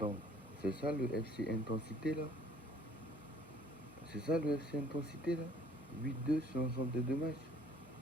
Attends, c'est ça le FC Intensité là? C'est ça le FC Intensité là? 8-2 sur l'ensemble des deux matchs?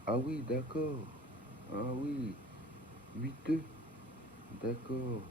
Ah oui, d'accord. Ah oui, 8-2. D'accord.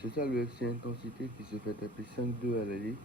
C'est ça le FC Intensité qui se fait taper 5-2 à l'aller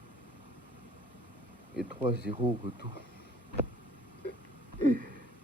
et 3-0 au retour.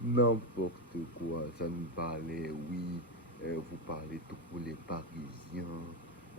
N'importe quoi. Ça nous parlait, oui. Vous parlez trop les Parisiens.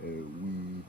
Oui,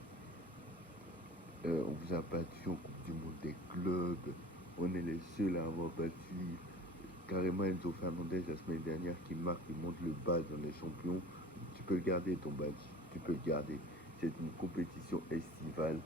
on vous a battu en Coupe du Monde des clubs. On est les seuls à avoir battu carrément Enzo Fernandez la semaine dernière qui marque et monte le badge dans les champions. Tu peux le garder ton badge. Tu peux le garder. C'est une compétition estivale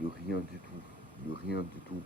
de rien du tout. De rien du tout.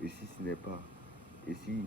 Et si ce n'est pas. Et si.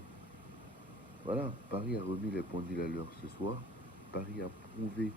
Voilà, Paris a remis les pendules à l'heure ce soir. Paris a prouvé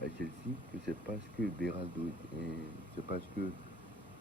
à Chelsea que c'est parce que Beraldo et c'est parce que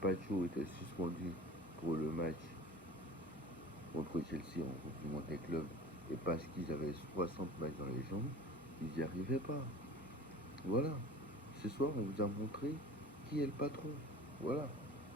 Pacho était suspendu pour le match contre Chelsea en Coupe du Monde des clubs et parce qu'ils avaient 60 matchs dans les jambes, ils n'y arrivaient pas. Voilà. Ce soir, on vous a montré qui est le patron. Voilà.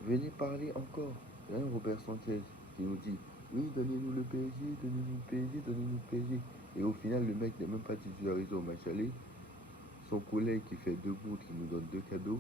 Venez parler encore. Hein, Robert Sanchez qui nous dit oui, donnez-nous le PSG, donnez-nous le PSG, donnez-nous le PSG. Et au final, le mec n'est même pas titularisé au match aller. Son collègue qui fait deux bouts, qui nous donne deux cadeaux.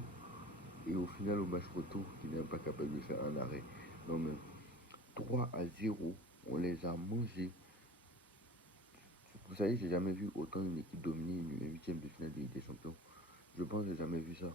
Et au final, au match retour, qui n'est même pas capable de faire un arrêt. Non, mais 3-0, on les a mangés. Vous savez, j'ai jamais vu autant une équipe dominer une huitième de finale de Ligue des Champions. Je pense que j'ai jamais vu ça.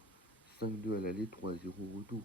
5-2 à l'aller, 3-0 au retour.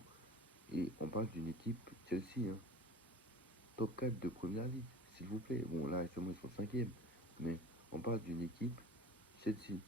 Et on parle d'une équipe, Chelsea, hein, top 4 de première ligue, s'il vous plaît. Bon, là, actuellement, ils sont cinquième. Mais on parle d'une équipe, Chelsea,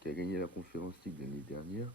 qui a gagné la conférence League l'année dernière.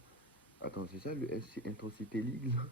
Attends, c'est ça le FC Intensité League, là?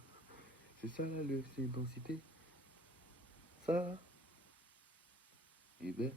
C'est ça, là, le FC Intensité? Ça, là? Eh ben,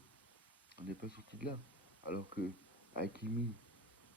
on n'est pas sorti de là. Alors que Hakimi,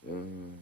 euh,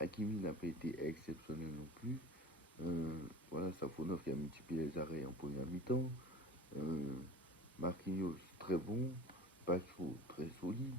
Hakimi n'a pas été exceptionnel non plus. Voilà, Safonov qui a multiplié les arrêts en première mi-temps. Euh, Marquinhos très bon. Pacho très solide.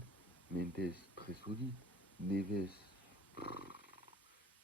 Mendes très solide. Neves,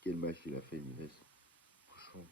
quel match il a fait, Neves. Franchement,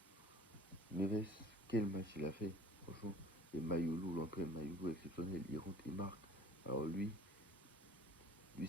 Neves, quel match il a fait. Franchement. Et Mayoulou, l'entrée de Mayoulou exceptionnel. Il rentre, il marque. Alors lui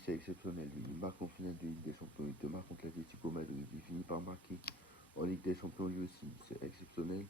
c'est exceptionnel. Il marque en finale de Ligue des Champions. Il te marque contre l'Atlético Madrid. Il finit par marquer en Ligue des Champions lui aussi. C'est exceptionnel.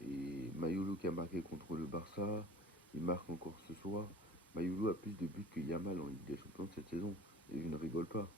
Et Mayoulou qui a marqué contre le Barça, il marque encore ce soir. Mayoulou a plus de buts que Yamal en Ligue des Champions cette saison. Et je ne rigole pas.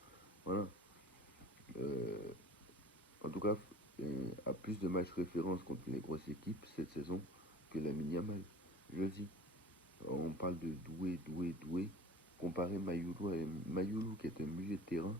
Voilà. Euh, En tout cas, a plus de matchs références contre les grosses équipes cette saison que Lamine Yamal. Je le dis. On parle de doué, doué, doué. Comparer Mayoulou qui est un milieu de terrain,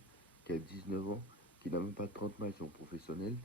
qui a 19 ans, qui n'a même pas 30 matchs en professionnel,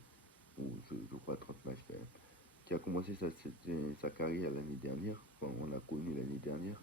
ou je crois 30 matchs quand même, qui a commencé sa carrière l'année dernière, enfin on l'a connu l'année dernière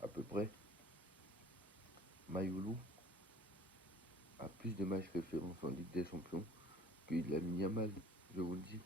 à peu près. Mayoulou a plus de matchs références en Ligue des Champions que Lamine Yamal, je vous le dis.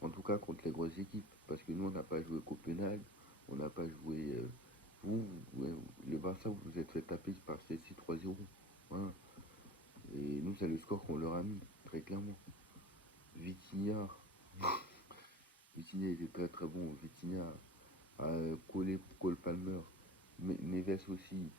En tout cas contre les grosses équipes, parce que nous on n'a pas joué Copenhague, on n'a pas joué... le Barça, vous vous êtes fait taper par Chelsea 3-0. Voilà. Et nous c'est le score qu'on leur a mis, très clairement. Vitinha, Vitinha était très très bon. Vitinha a collé Cole Palmer. Neves aussi,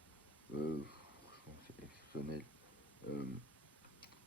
franchement, c'est exceptionnel. Euh,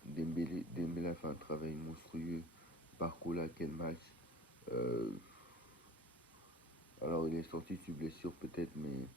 Dembélé a fait un travail monstrueux. Barcola, quel match. Euh, alors, il est sorti sur blessure peut-être, mais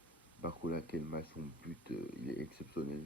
Barcola, quel match, son but, il est exceptionnel.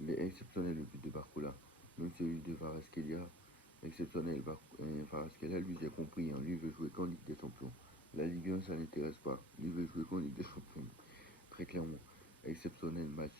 Il est exceptionnel le but de Barcola. Même celui de Varaskelia, exceptionnel. Varaskelia, lui, j'ai compris, hein, lui, il veut jouer qu'en Ligue des Champions. La Ligue 1, ça n'intéresse pas. Lui, veut jouer qu'en Ligue des Champions. Très clairement. Exceptionnel match.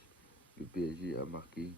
Le PSG a marqué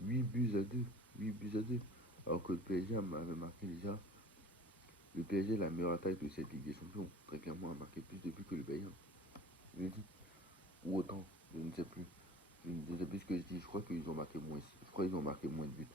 8 buts à 2. 8 buts à 2. Alors que le PSG avait marqué déjà. Le PSG est la meilleure attaque de cette Ligue des Champions. Très clairement, a marqué plus de buts que le Bayern. Je dis. Ou autant. Je ne sais plus. Je ne sais plus ce que je dis. Je crois qu'ils ont marqué moins. Je crois qu'ils ont marqué moins de buts.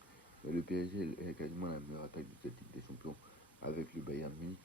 Mais le PSG est quasiment la meilleure attaque de cette Ligue des Champions. Avec le Bayern Munich.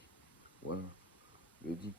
Voilà. Je dis.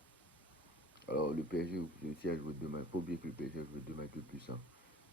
Alors le PSG aussi a joué deux matchs. Faut pas oublier que le PSG a joué deux matchs de plus. Hein,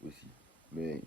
aussi. Mais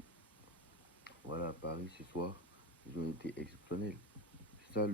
voilà, Paris ce soir. Ils ont été exceptionnels. C'est ça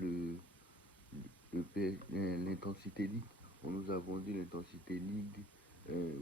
l'intensité League. On nous a vendu l'intensité League.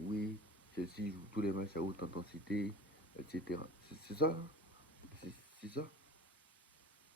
Oui, celle-ci joue tous les matchs à haute intensité, etc. C'est ça, là. C'est ça.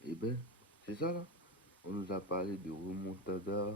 Eh ben, c'est ça, là. On nous a parlé de remontada,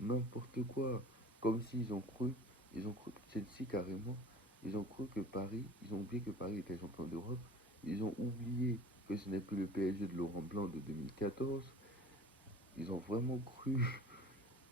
n'importe quoi. Comme s'ils ont cru que Chelsea carrément, ils ont cru que Paris, ils ont oublié que Paris était champion d'Europe. Ils ont oublié que ce n'est plus le PSG de Laurent Blanc de 2014. Ils ont vraiment cru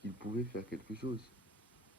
qu'ils pouvaient faire quelque chose.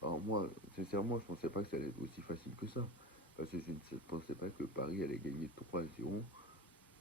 Alors moi, sincèrement, je pensais pas que ça allait être aussi facile que ça. Parce que je ne pensais pas que Paris allait gagner 3-0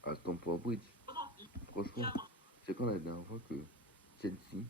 à Stamford Bridge. Franchement, c'est quand la dernière fois que Chelsea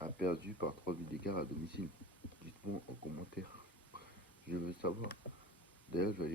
a perdu par 3 buts d'écart à domicile? Dites-moi en commentaire. Je veux savoir. D'ailleurs, je vais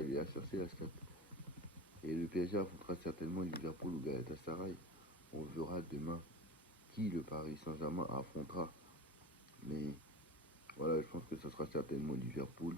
aller la chercher la stat. Et le PSG affrontera certainement Liverpool ou Galatasaray. On verra demain qui le Paris Saint-Germain affrontera. Mais voilà, je pense que ce sera certainement Liverpool.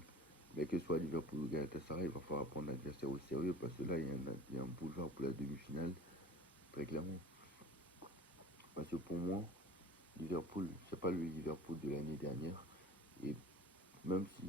Mais que ce soit Liverpool ou Galatasaray, il va falloir prendre l'adversaire au sérieux parce que là, il y a un boulevard pour la demi-finale, très clairement. Parce que pour moi, Liverpool, c'est pas le Liverpool de l'année dernière. Et même si,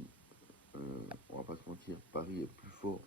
on va pas se mentir, Paris est plus fort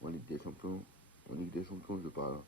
en Ligue des Champions. En Ligue des Champions, je parle.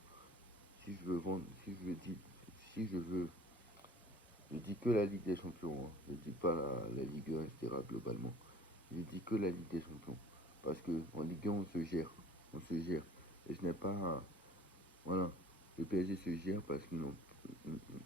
Si je veux vendre, si je veux, je dis que la Ligue des Champions. Hein. Je dis pas la Ligue 1, etc. globalement. Je dis que la Ligue des Champions. Parce que en Ligue 1, on se gère. On se gère. Et ce n'est pas. Voilà. Le PSG se gère parce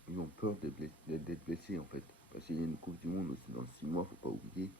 ils ont peur d'être blessés, en fait. Parce qu'il y a une Coupe du Monde aussi dans 6 mois, faut pas oublier.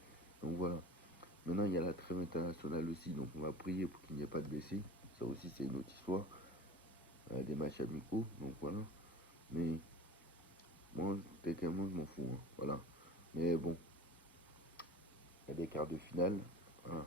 Donc voilà. Maintenant, il y a la trêve internationale aussi. Donc on va prier pour qu'il n'y ait pas de blessés. Ça aussi, c'est une autre histoire. Des matchs amicaux. Donc voilà. Mais moi, techniquement, je m'en fous. Hein. Voilà. Mais bon, il y a des quarts de finale. Voilà.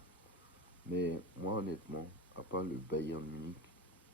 Mais moi, honnêtement, à part le Bayern Munich,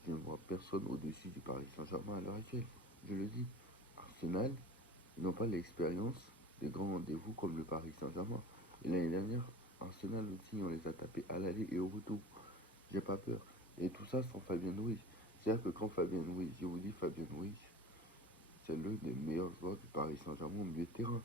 je ne vois personne au-dessus du Paris Saint-Germain à l'heure actuelle. Je le dis. Arsenal, ils n'ont pas l'expérience des grands rendez-vous comme le Paris Saint-Germain. Et l'année dernière, Arsenal aussi, on les a tapés à l'aller et au retour. J'ai pas peur. Et tout ça sans Fabien Ruiz. C'est-à-dire que quand Fabien Ruiz, je vous dis Fabien Ruiz, c'est l'un des meilleurs joueurs du Paris Saint-Germain au milieu de terrain.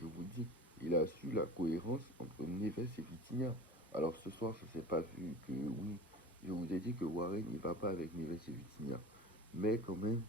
Je vous dis, il a su la cohérence entre Neves et Vitinha. Alors ce soir, ça s'est pas vu que oui, je vous ai dit que Warren il va pas avec Neves et Vitinha. Mais quand même,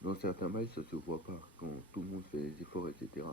dans certains matchs, ça se voit pas. Quand tout le monde fait les efforts, etc.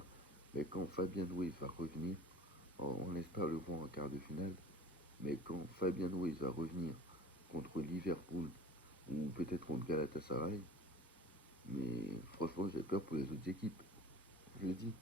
Mais quand Fabien Ruiz va revenir, on espère le voir en quart de finale. Mais quand Fabien Ruiz va revenir contre Liverpool ou peut-être contre Galatasaray, mais franchement, j'ai peur pour les autres équipes. Je le dis,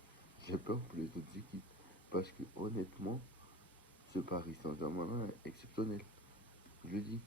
j'ai peur pour les autres équipes. Parce que honnêtement, ce Paris Saint-Germain est exceptionnel. Je le dis.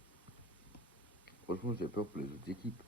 Franchement, j'ai peur pour les autres équipes.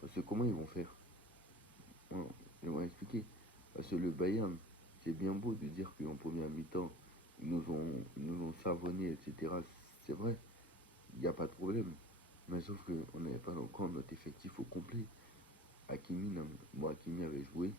Parce que comment ils vont faire? Bon, je vais expliquer. Parce que le Bayern, c'est bien beau de dire qu'en première mi-temps, ils nous ont savonné, etc. C'est vrai, il n'y a pas de problème. Mais sauf qu'on n'avait pas encore notre effectif au complet. Hakimi, bon, Hakimi avait joué,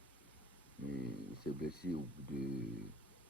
mais il s'est blessé au bout de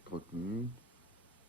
30 minutes.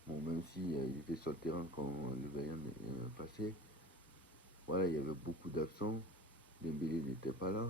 Bon, même si il était sur le terrain quand le Bayern passait, voilà, il y avait beaucoup d'absents. Dembélé n'était pas là.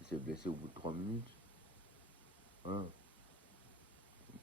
Il s'est blessé au bout de 3 minutes. Voilà.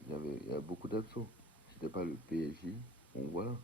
Il y avait beaucoup d'absents. C'était pas le PSG. Bon, voilà.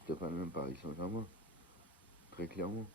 C'était pas le même Paris Saint-Germain. Très clairement.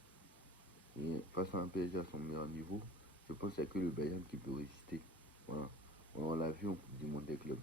Et face à un PSG à son meilleur niveau, je pense qu'il n'y a que le Bayern qui peut résister. Voilà. On l'a vu en Coupe du Monde des clubs.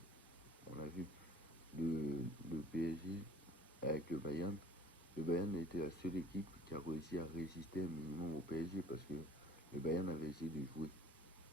On l'a vu. Le PSG avec le Bayern. Le Bayern a été la seule équipe qui a réussi à résister un minimum au PSG parce que le Bayern avait essayé de jouer.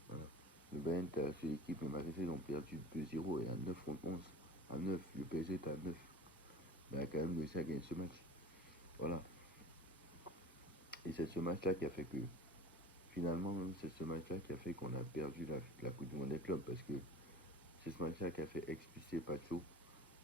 Voilà. Le Bayern était la seule équipe, mais malgré ça, ils ont perdu 2-0 et à 9 contre 11. À 9, le PSG est à 9. Mais il a quand même réussi à gagner ce match. Voilà. Et c'est ce match-là qui a fait que, finalement, même c'est ce match-là qui a fait qu'on a perdu la Coupe du Monde des clubs parce que c'est ce match-là qui a fait expulser Pacho.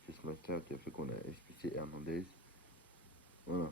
C'est ce match-là qui a fait qu'on a expulsé Hernandez. Voilà.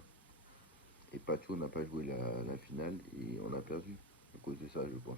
Et Pacho n'a pas joué la finale et on a perdu à cause de ça, je pense.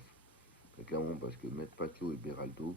Mais clairement, parce que mettre Pacho et Beraldo,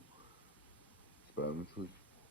c'est pas la même chose.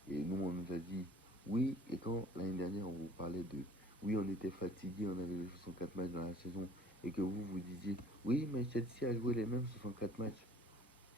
Et nous, on nous a dit, oui, et quand l'année dernière, on vous parlait de oui, on était fatigué, on avait joué 64 matchs dans la saison, et que vous disiez, oui, mais Chelsea a joué les mêmes 64 matchs,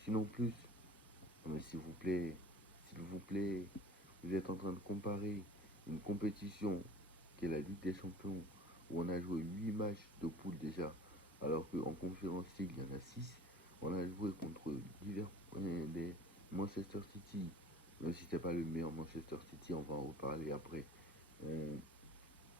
sinon plus. Non, mais s'il vous plaît, vous êtes en train de comparer une compétition qui est la Ligue des Champions, où on a joué 8 matchs de poule déjà, alors qu'en Conférence League, il y en a 6. On a joué contre des Manchester City, même si c'était pas le meilleur Manchester City, on va en reparler après. Euh,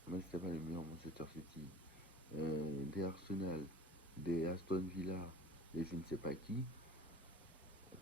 Même si c'était pas le meilleur Manchester City, des Arsenal, des Aston Villa, des je ne sais pas qui.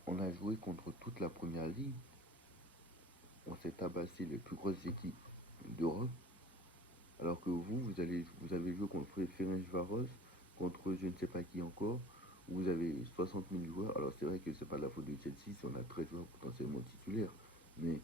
On a joué contre toute la première ligue. On s'est tabassé les plus grosses équipes d'Europe. Alors que vous avez joué contre Ferencváros, contre je ne sais pas qui encore. Vous avez 60 000 joueurs. Alors c'est vrai que c'est pas de la faute de Chelsea si on a 13 joueurs potentiellement titulaires. Mais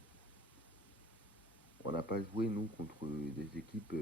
on n'a pas joué, nous, contre des équipes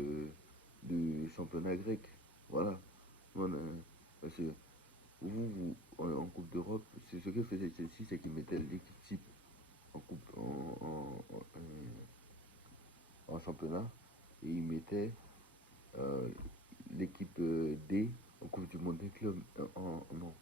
de championnat grec. Voilà. Parce que en Coupe d'Europe, c'est ce que faisait Chelsea, c'est qu'ils mettaient l'équipe type en, coupe, en championnat et ils mettaient euh, l'équipe D en Coupe du Monde des clubs, non,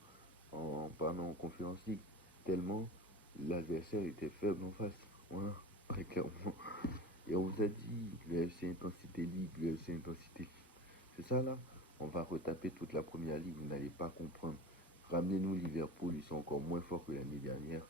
pardon, en Conférence League, tellement l'adversaire était faible en face. Voilà, très clairement. Et on vous a dit, le FC Intensité League, le FC Intensité. C'est ça là. On va retaper toute la première ligue, vous n'allez pas comprendre. Ramenez-nous Liverpool, ils sont encore moins forts que l'année dernière.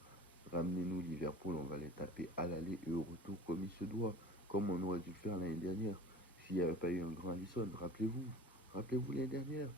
Ramenez-nous Liverpool, on va les taper à l'aller et au retour comme il se doit, comme on aurait dû faire l'année dernière. S'il n'y avait pas eu un grand Alisson, rappelez-vous l'année dernière.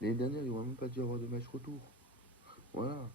L'année dernière, il n'y aurait même pas dû avoir de match retour. Voilà.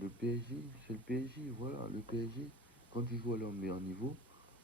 Le PSG, c'est le PSG, voilà. Le PSG, quand ils jouent à leur meilleur niveau,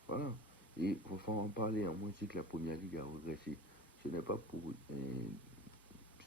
voilà. Et il faut en parler. Hein. Moi, je sais que la première ligue a régressé. Ce n'est pas pour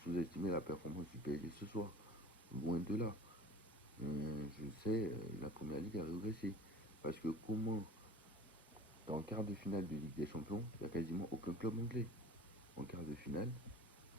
sous-estimer la performance du PSG ce soir. Loin de là. Je sais, la première ligue a régressé. Parce que comment, dans le quart de finale de Ligue des Champions, il n'y a quasiment aucun club anglais. En quart de finale,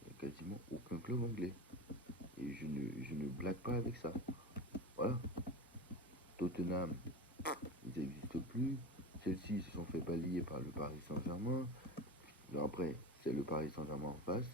il n'y a quasiment aucun club anglais. Et je ne blague pas avec ça. Voilà. Tottenham, ils n'existent plus. Celle-ci se sont fait balayer par le Paris Saint-Germain. Après, c'est le Paris Saint-Germain en face.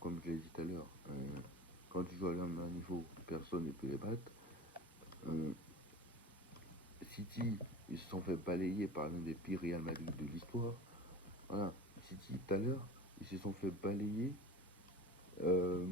Comme je l'ai dit tout à l'heure, quand tu joues à leur niveau, personne ne peut les battre. Euh, City, ils se sont fait balayer par l'un des pires Real Madrid de l'histoire. Voilà, City, tout à l'heure, ils se sont fait balayer euh,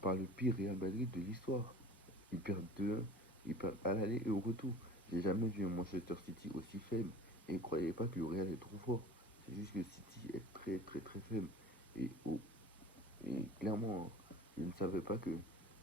par le pire Real Madrid de l'histoire. Ils perdent 2-1, ils perdent à l'aller et au retour. J'ai jamais vu un Manchester City aussi faible. Et ne croyez pas que le Real est trop fort. C'est juste que City est très très très faible. Et, et clairement, je ne savais pas que.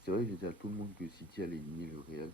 C'est vrai que j'ai dit à tout le monde que City allait éliminer le Real.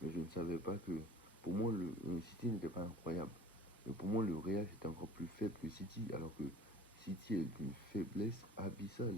Mais je ne savais pas que. Pour moi, le City n'était pas incroyable. Mais pour moi, le Real était encore plus faible que City. Alors que City est d'une faiblesse abyssale.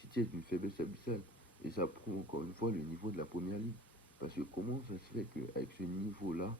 City est d'une faiblesse abyssale. Et ça prouve encore une fois le niveau de la première ligue. Parce que comment ça se fait qu'avec ce niveau-là,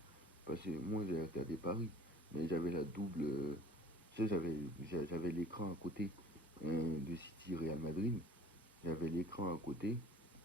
parce que moi j'ai regardé Paris, mais j'avais la double. Tu sais, j'avais l'écran à côté de City Real Madrid. J'avais l'écran à côté.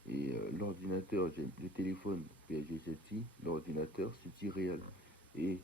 Et l'ordinateur, j'ai le téléphone PSG City, l'ordinateur City Real. Et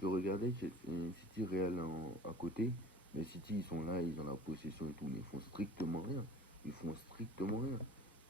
je regardais City Real à côté, mais City ils sont là, ils ont la possession et tout, mais ils font strictement rien. Ils font strictement rien.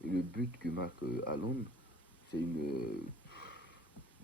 Et le but que marque Haaland, c'est une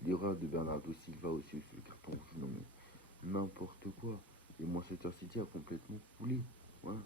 l'erreur de Bernardo Silva aussi, il fait le carton rouge, non mais n'importe quoi. Et Manchester City a complètement coulé. Voilà.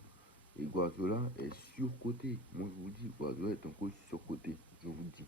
Et Guardiola est surcoté. Moi je vous dis, Guardiola est un coach surcoté, je vous le dis.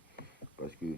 Parce que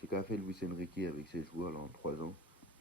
ce qu'a fait Luis Enrique avec ses joueurs là en 3 ans,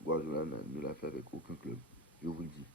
Guardiola ne l'a fait avec aucun club, je vous le dis.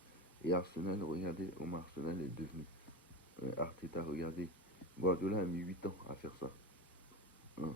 Et Arsenal, regardez comment Arsenal est devenu. Arteta, regardez. Guardiola a mis 8 ans à faire ça. Hein.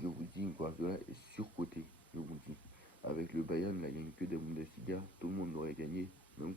Je vous dis, Guardiola est surcoté, je vous le dis. Avec le Bayern, il n'a gagné que des Bundesliga, tout le monde l'aurait gagné. Même,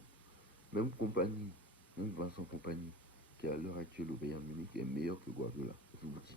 même Compagnie, même Vincent Compagnie, qui est à l'heure actuelle au Bayern Munich, est meilleur que Guardiola, je vous le dis.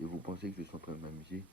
Et vous pensez que je suis en train de m'amuser?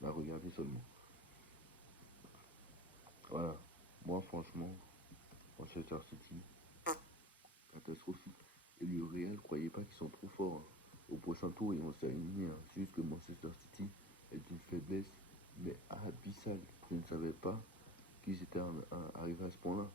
Bah regardez seulement. Voilà. Moi, franchement, Manchester City, catastrophique. Et le Real, croyez pas qu'ils sont trop forts. Hein. Au prochain tour, ils vont s'aligner. Hein. C'est juste que Manchester City est d'une faiblesse, mais abyssale. Je ne savais pas qu'ils étaient arrivés à ce point-là.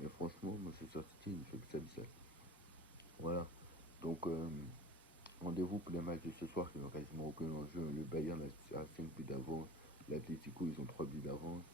Mais franchement, Manchester City, il fait que ça du sale. Voilà. Donc, rendez-vous pour les matchs de ce soir qui n'ont quasiment aucun enjeu. Le Bayern a 5 buts d'avance. L'Atlético, ils ont 3 buts d'avance.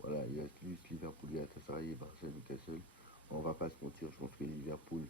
Voilà, il reste juste Liverpool, Galatasaray et Barça, Newcastle. On va pas se mentir, je pense que Liverpool,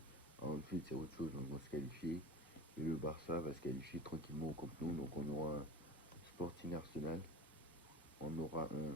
ensuite c'est autre chose, on va se qualifier. Et le Barça va se qualifier tranquillement au Camp Nou. Donc on aura un Sporting Arsenal, on aura un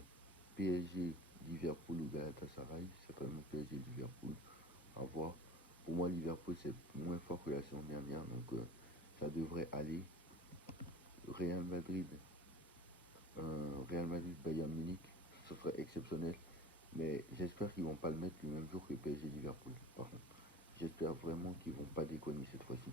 PSG Liverpool ou Galatasaray, certainement PSG Liverpool, à voir. Pour moi, Liverpool c'est moins fort que la saison dernière, donc ça devrait aller. Real Madrid, Real Madrid Bayern Munich, ce serait exceptionnel. Mais j'espère qu'ils vont pas le mettre le même jour que PSG Liverpool, par contre. J'espère vraiment qu'ils vont pas déconner cette fois-ci.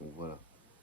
Donc voilà.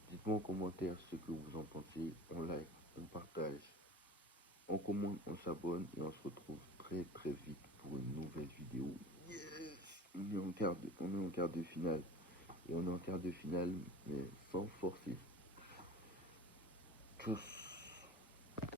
Dites-moi en commentaire ce que vous en pensez. On like, on partage, on commente, on s'abonne et on se retrouve très très vite pour une nouvelle vidéo. Yes, on est en quart de finale. Et on est en quart de finale, mais sans forcer. Tchuss.